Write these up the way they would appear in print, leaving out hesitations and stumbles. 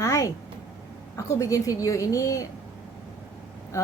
Hai, aku bikin video ini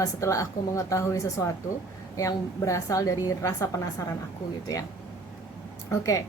setelah aku mengetahui sesuatu yang berasal dari rasa penasaran aku gitu ya. Oke,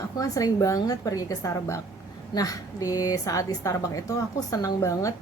aku kan sering banget pergi ke Starbucks. Nah, di saat di Starbucks itu aku senang banget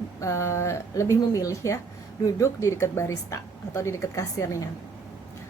lebih memilih ya duduk di dekat barista atau di dekat kasirnya.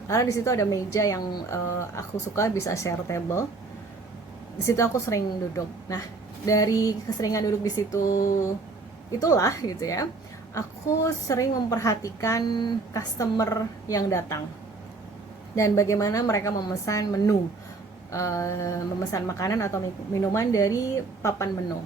Karena di situ ada meja yang aku suka bisa share table. Di situ aku sering duduk. Nah, dari keseringan duduk di situ itulah gitu ya, aku sering memperhatikan customer yang datang dan bagaimana mereka memesan menu, memesan makanan atau minuman dari papan menu.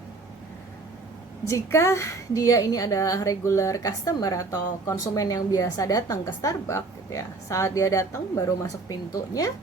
Jika dia ini ada regular customer atau konsumen yang biasa datang ke Starbucks gitu ya, saat dia datang baru masuk pintunya,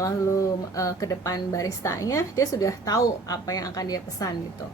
lalu ke depan baristanya, dia sudah tahu apa yang akan dia pesan gitu.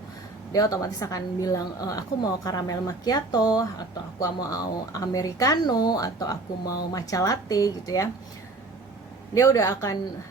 Dia otomatis akan bilang, aku mau caramel macchiato, atau aku mau americano, atau aku mau matcha latte gitu ya. Dia udah akan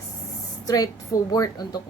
straightforward untuk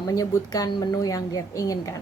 menyebutkan menu yang dia inginkan.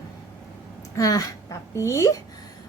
Nah, tapi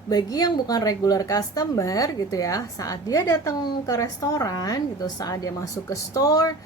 bagi yang bukan regular customer gitu ya, saat dia datang ke restoran gitu, saat dia masuk ke store,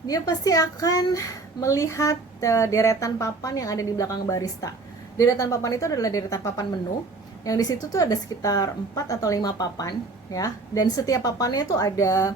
dia pasti akan melihat deretan papan yang ada di belakang barista. Deretan papan itu adalah deretan papan menu yang di situ tuh ada sekitar 4 atau 5 papan ya, dan setiap papannya tuh ada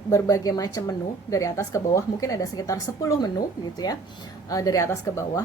berbagai macam menu dari atas ke bawah, mungkin ada sekitar 10 menu gitu ya, dari atas ke bawah.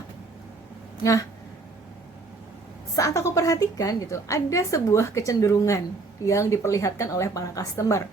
Nah, saat aku perhatikan gitu, ada sebuah kecenderungan yang diperlihatkan oleh para customer,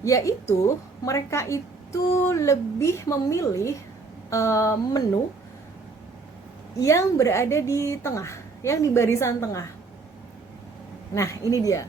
yaitu mereka itu lebih memilih menu yang berada di tengah, yang di barisan tengah. Nah, ini dia.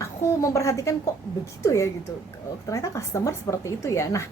Aku memperhatikan kok begitu ya gitu. Ternyata customer seperti itu ya. Nah,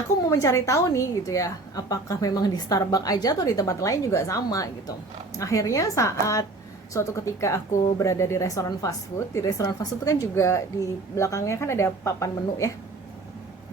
aku mau mencari tahu nih gitu ya, apakah memang di Starbucks aja atau di tempat lain juga sama gitu. Akhirnya saat suatu ketika aku berada di restoran fast food, di restoran fast food kan juga di belakangnya kan ada papan menu ya.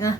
Nah,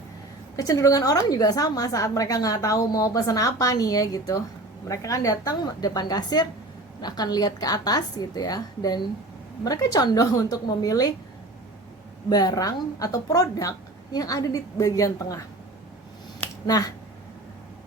kecenderungan orang juga sama saat mereka nggak tahu mau pesan apa nih ya gitu. Mereka kan datang depan kasir, akan lihat ke atas gitu ya, dan mereka condong untuk memilih barang atau produk yang ada di bagian tengah. Nah,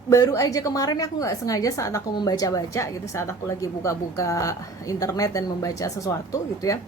baru aja kemarin aku nggak sengaja saat aku membaca-baca gitu, saat aku lagi buka-buka internet dan membaca sesuatu gitu ya,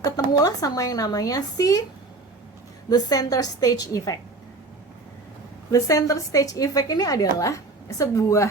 ketemulah sama yang namanya the center stage effect. The center stage effect ini adalah sebuah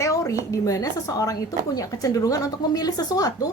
teori di mana seseorang itu punya kecenderungan untuk memilih sesuatu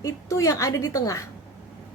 itu yang ada di tengah.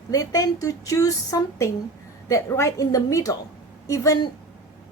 They tend to choose something that right in the middle, even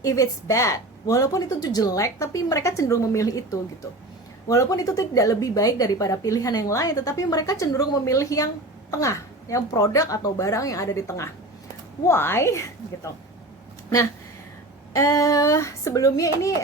if it's bad. Walaupun itu tuh jelek, tapi mereka cenderung memilih itu gitu. Walaupun itu tidak lebih baik daripada pilihan yang lain, tetapi mereka cenderung memilih yang tengah, yang produk atau barang yang ada di tengah. Why? Gitu. Nah, sebelumnya ini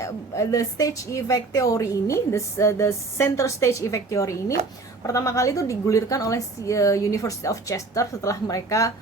the stage effect theory ini, the center stage effect theory ini pertama kali itu digulirkan oleh University of Chester setelah mereka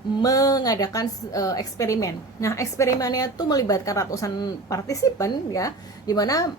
mengadakan eksperimen. Nah, eksperimennya itu melibatkan ratusan partisipan ya, di mana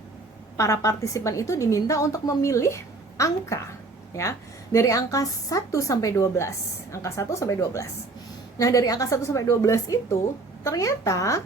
para partisipan itu diminta untuk memilih angka ya, dari angka 1 sampai 12. Angka 1 sampai 12. Nah, dari angka 1 sampai 12 itu ternyata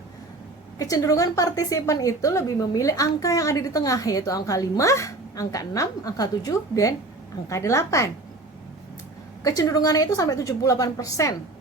kecenderungan partisipan itu lebih memilih angka yang ada di tengah, yaitu angka 5, angka 6, angka 7, dan angka 8. Kecenderungannya itu sampai 78%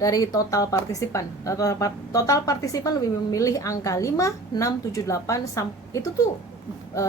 dari total partisipan. Total partisipan lebih memilih angka 5, 6, 7, 8, itu tuh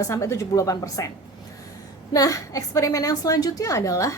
sampai 78%. Nah, eksperimen yang selanjutnya adalah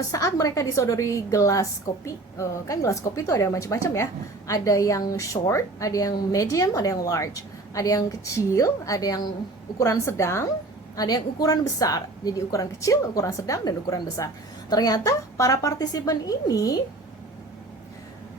saat mereka disodori gelas kopi. Kan gelas kopi itu ada macam-macam ya. Ada yang short, ada yang medium, ada yang large. Ada yang kecil, ada yang ukuran sedang, ada yang ukuran besar. Jadi ukuran kecil, ukuran sedang, dan ukuran besar. Ternyata para partisipan ini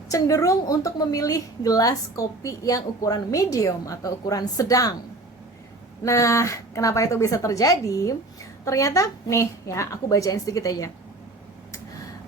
cenderung untuk memilih gelas kopi yang ukuran medium atau ukuran sedang. Nah, kenapa itu bisa terjadi? Ternyata nih ya, aku bacain sedikit aja.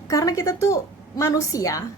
Karena kita tuh manusia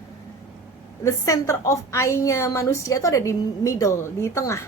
the center of eye-nya manusia itu ada di middle, di tengah.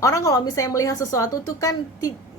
Orang kalau misalnya melihat sesuatu tuh kan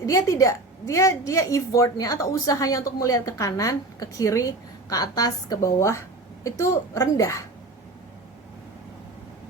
dia effortnya atau usahanya untuk melihat ke kanan, ke kiri, ke atas, ke bawah itu rendah.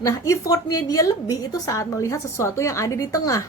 Nah, effortnya dia lebih itu saat melihat sesuatu yang ada di tengah.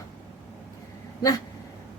Nah,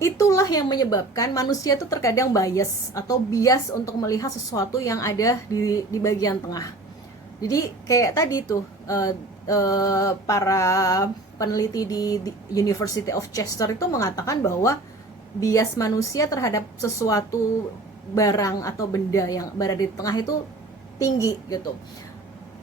itulah yang menyebabkan manusia itu terkadang bias untuk melihat sesuatu yang ada di bagian tengah. Jadi kayak tadi tuh para peneliti di University of Chester itu mengatakan bahwa bias manusia terhadap sesuatu barang atau benda yang berada di tengah itu tinggi gitu.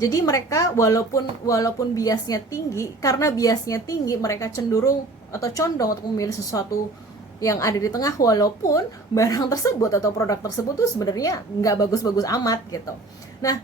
Jadi mereka walaupun biasnya tinggi, karena biasnya tinggi mereka cenderung atau condong untuk memilih sesuatu yang ada di tengah, walaupun barang tersebut atau produk tersebut tuh sebenarnya nggak bagus-bagus amat gitu. Nah,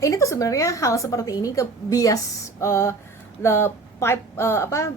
ini tuh sebenarnya hal seperti ini ke bias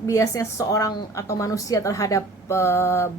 biasnya seseorang atau manusia terhadap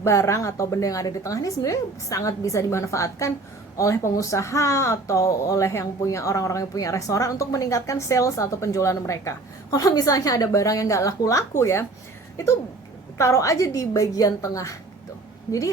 barang atau benda yang ada di tengah ini sebenarnya sangat bisa dimanfaatkan oleh pengusaha atau oleh yang punya orang-orang yang punya restoran untuk meningkatkan sales atau penjualan mereka. Kalau misalnya ada barang yang nggak laku-laku ya, itu taruh aja di bagian tengah gitu. Jadi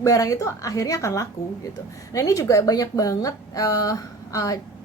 barang itu akhirnya akan laku gitu. Nah, ini juga banyak banget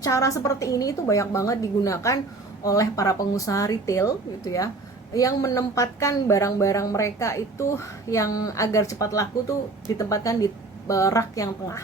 cara seperti ini itu banyak banget digunakan oleh para pengusaha retail gitu ya, yang menempatkan barang-barang mereka itu yang agar cepat laku tuh ditempatkan di rak yang tengah.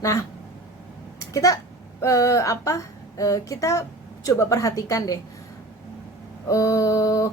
Nah, kita kita coba perhatikan deh,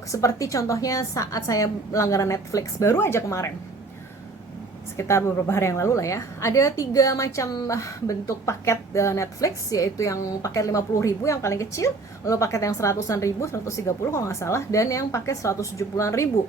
seperti contohnya saat saya langganan Netflix baru aja kemarin, sekitar beberapa hari yang lalu lah ya, ada 3 macam bentuk paket Netflix, yaitu yang paket 50.000 yang paling kecil, lalu paket yang 100-an ribu, 130 kalau nggak salah, dan yang paket 170-an ribu.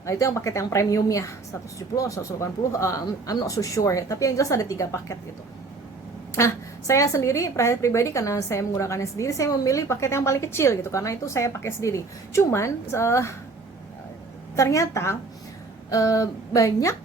Nah, itu yang paket yang premium ya, 170 atau 180, I'm not so sure ya, tapi yang jelas ada 3 paket gitu. Nah, saya sendiri pribadi karena saya menggunakannya sendiri, saya memilih paket yang paling kecil gitu, karena itu saya pakai sendiri. Cuman ternyata banyak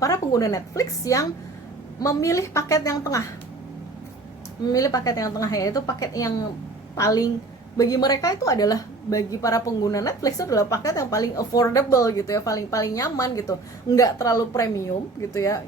para pengguna Netflix yang memilih paket yang tengah, yaitu paket yang paling, bagi mereka itu adalah, bagi para pengguna Netflix itu adalah paket yang paling affordable gitu ya, paling nyaman gitu, nggak terlalu premium gitu ya,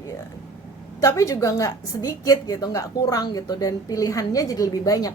tapi juga nggak sedikit gitu, nggak kurang gitu, dan pilihannya jadi lebih banyak.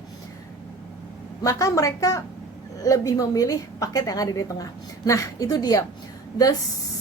Maka mereka lebih memilih paket yang ada di tengah. Nah, itu dia the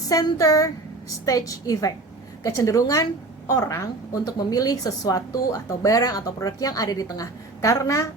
center stage effect, kecenderungan orang untuk memilih sesuatu atau barang atau produk yang ada di tengah karena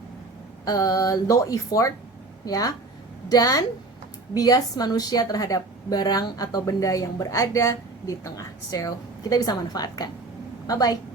low effort ya, dan bias manusia terhadap barang atau benda yang berada di tengah. So, kita bisa manfaatkan. Bye bye.